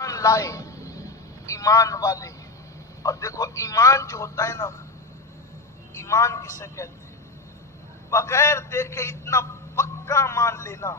ایمان لائے ایمان والے. اور دیکھو ایمان جو ہوتا ہے نا، ایمان کسے کہتے ہیں؟ بغیر دیکھے اتنا پکا مان لینا،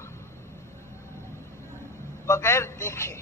بغیر دیکھے.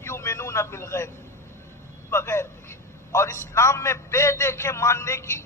یؤمنون بالغیب، بغیر دیکھے. اور اسلام میں بے دیکھے ماننے کی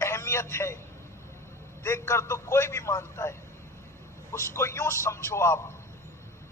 اہمیت ہے. دیکھ کر تو کوئی بھی مانتا ہے. اس کو یوں سمجھو آپ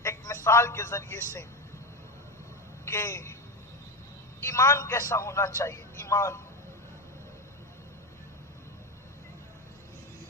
ایک مثال کے ذریعے سے کہ ایمان کیسا ہونا چاہیے. ایمان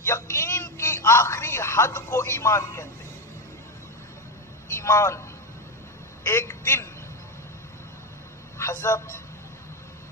یقین کی آخری حد کو ایمان کہتے ہیں. ایمان. ایک دن حضرت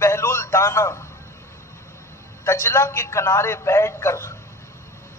بہلول دانا دجلہ کے کنارے بیٹھ کر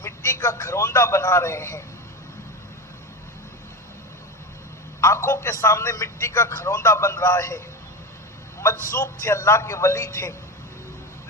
مٹی کا گھروندہ بنا رہے ہیں. آنکھوں کے سامنے مٹی کا گھروندہ بن رہا ہے. مجذوب تھے، اللہ کے ولی تھے،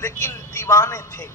لیکن دیوانے تھے.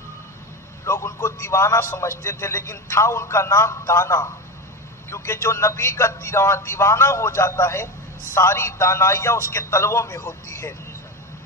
لوگ ان کو دیوانہ سمجھتے تھے، لیکن تھا ان کا نام دانا. کیونکہ جو نبی کا دیوانہ ہو جاتا ہے ساری دانائیاں اس کے تلووں میں ہوتی ہے.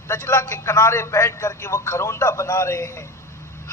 دجلہ کے کنارے بیٹھ کر کے وہ گھروندہ بنا رہے ہیں.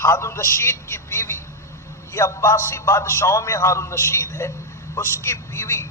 ہارون رشید کی بیوی، یہ عباسی بادشاہوں میں ہارون رشید ہے، اس کی بیوی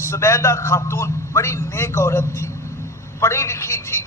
زبیدہ خاتون بڑی نیک عورت تھی، پڑھی لکھی تھی،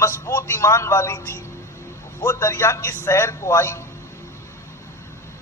مضبوط ایمان والی تھی. وہ دریا کی سیر کو آئی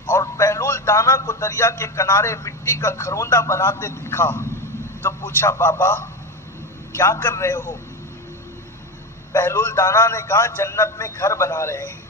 اور بہلول دانا کو دریا کے کنارے مٹی کا گھروندہ بناتے دکھا تو پوچھا، بابا کیا کر رہے ہو؟ بہلول دانا نے کہا، جنت میں گھر بنا رہے ہیں.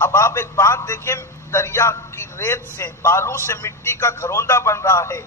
اب آپ ایک بات دیکھیں، دریا کی ریت سے، بالو سے مٹی کا گھروندہ بن رہا ہے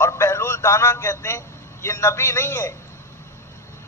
اور بہلول دانا کہتے ہیں یہ نبی نہیں ہے.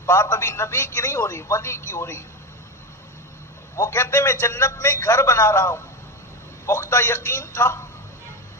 بات ابھی نبی کی نہیں ہو رہی، ولی کی ہو رہی. وہ کہتے ہیں میں جنت میں گھر بنا رہا ہوں. پختہ یقین تھا.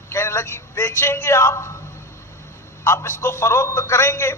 کہنے لگی، بیچیں گے آپ اس کو فروخت کریں گے؟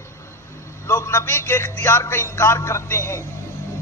لوگ نبی کے اختیار کا انکار کرتے ہیں.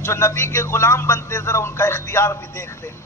جو نبی کے غلام بنتے ذرا ان کا اختیار بھی دیکھ لیں.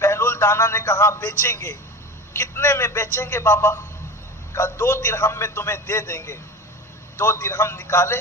بہلول دانا نے کہا بیچیں گے. کتنے میں بیچیں گے بابا؟ کہا 2 درہم میں تمہیں دے دیں گے. 2 درہم نکالے.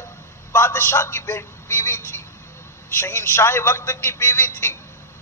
بادشاہ کی بیوی تھی، شہنشاہ وقت کی بیوی تھی.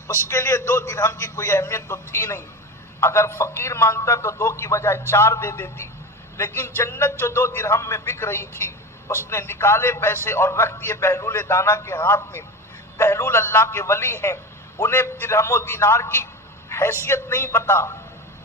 اس کے لیے 2 درہم کی کوئی اہمیت تو تھی نہیں. اگر فقیر مانگتا تو 2 کی بجائے 4 دے دیتی. لیکن جنت جو 2 درہم میں بک رہی تھی، اس نے نکالے پیسے اور رکھ دیے بہلول دانا کے ہاتھ میں. بہلول اللہ کے ولی ہیں، انہیں درہم و دینار کی حیثیت نہیں پتا.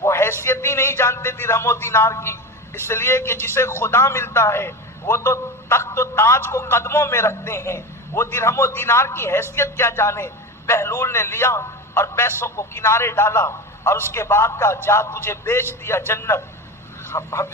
وہ حیثیت ہی نہیں جانتے درہم و دینار کی، اس لیے کہ جسے خدا ملتا ہے وہ تو تخت و تاج کو قدموں میں رکھتے ہیں. وہ درہم و دینار کی حیثیت کیا جانے. بہلول نے لیا اور پیسوں کو کنارے ڈالا اور اس کے بعد کہا، جا تجھے بیچ دیا جنت.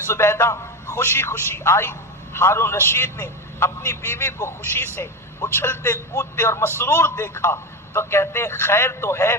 زبیدہ خوشی خوشی آئی. ہارون رشید نے اپنی بیوی کو خوشی سے اچھلتے کودتے اور مسرور دیکھا تو کہتے ہیں خیر تو ہے.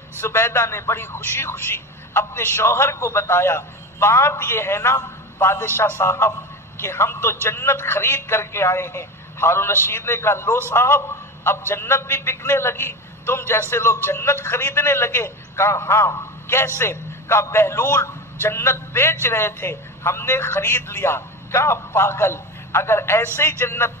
زبیدہ نے بڑی خوشی خوشی اپنے شوہر کو بتایا، بات یہ ہے نا بادشاہ صاحب کہ ہم تو جنت خرید کر کے آئے ہیں. ہارون رشید نے کہا، لو صاحب اب جنت بھی بکنے لگی، تم جیسے لوگ جنت خریدنے لگے. کہا ہاں. کیسے؟ کہا بہلول جنت بیچ رہے تھے، ہم نے خرید لیا. کہا پاگل، اگر ایسے ہی جنت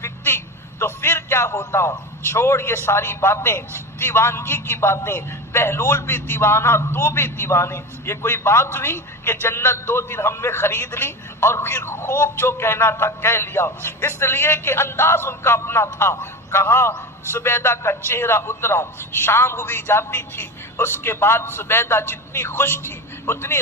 بکتی تو پھر کیا ہوتا؟ چھوڑ یہ ساری باتیں، دیوانگی کی باتیں. بہلول بھی دیوانہ، تو بھی دیوانے. یہ کوئی بات ہوئی کہ جنت 2 درہم میں خرید لی اور پھر خوب جو کہنا تھا کہہ لیا؟ اس لیے کہ انداز ان کا اپنا تھا. کہا زبیدہ کا چہرہ اترا. شام ہوئی جاتی تھی. اس کے بعد زبیدہ جتنی خوش تھی اتنی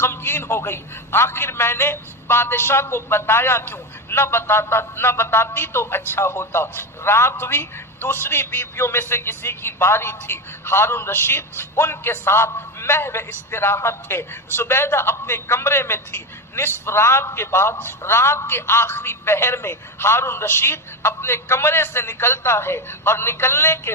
غمگین ہو گئی. آخر میں نے بادشاہ کو بتایا کیوں؟ نہ بتاتی تو اچھا ہوتا. رات ہوئی. دوسری بیویوں میں سے کسی کی باری تھی. ہارون رشید ان کے ساتھ محو استراحت تھے. زبیدہ اپنے کمرے میں تھی. نصف رات کے بعد رات کے آخری پہر میں ہارون رشید اپنے کمرے سے نکلتا ہے اور نکلنے کے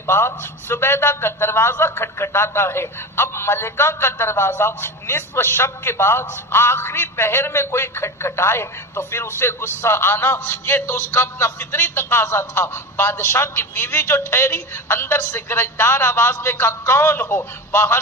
بعد زبیدہ کا دروازہ کھٹکھٹاتا ہے. اب ملکہ کا دروازہ نصف شب کے بعد آخری پہر میں کوئی کھٹکھٹائے تو پھر اسے غصہ آنا یہ تو اس کا اپنا فطری تقاضا تھا. بادشاہ کی بیوی جو ٹھہری اندر سے گرجدار آواز میں کہا، کون ہو؟ باہر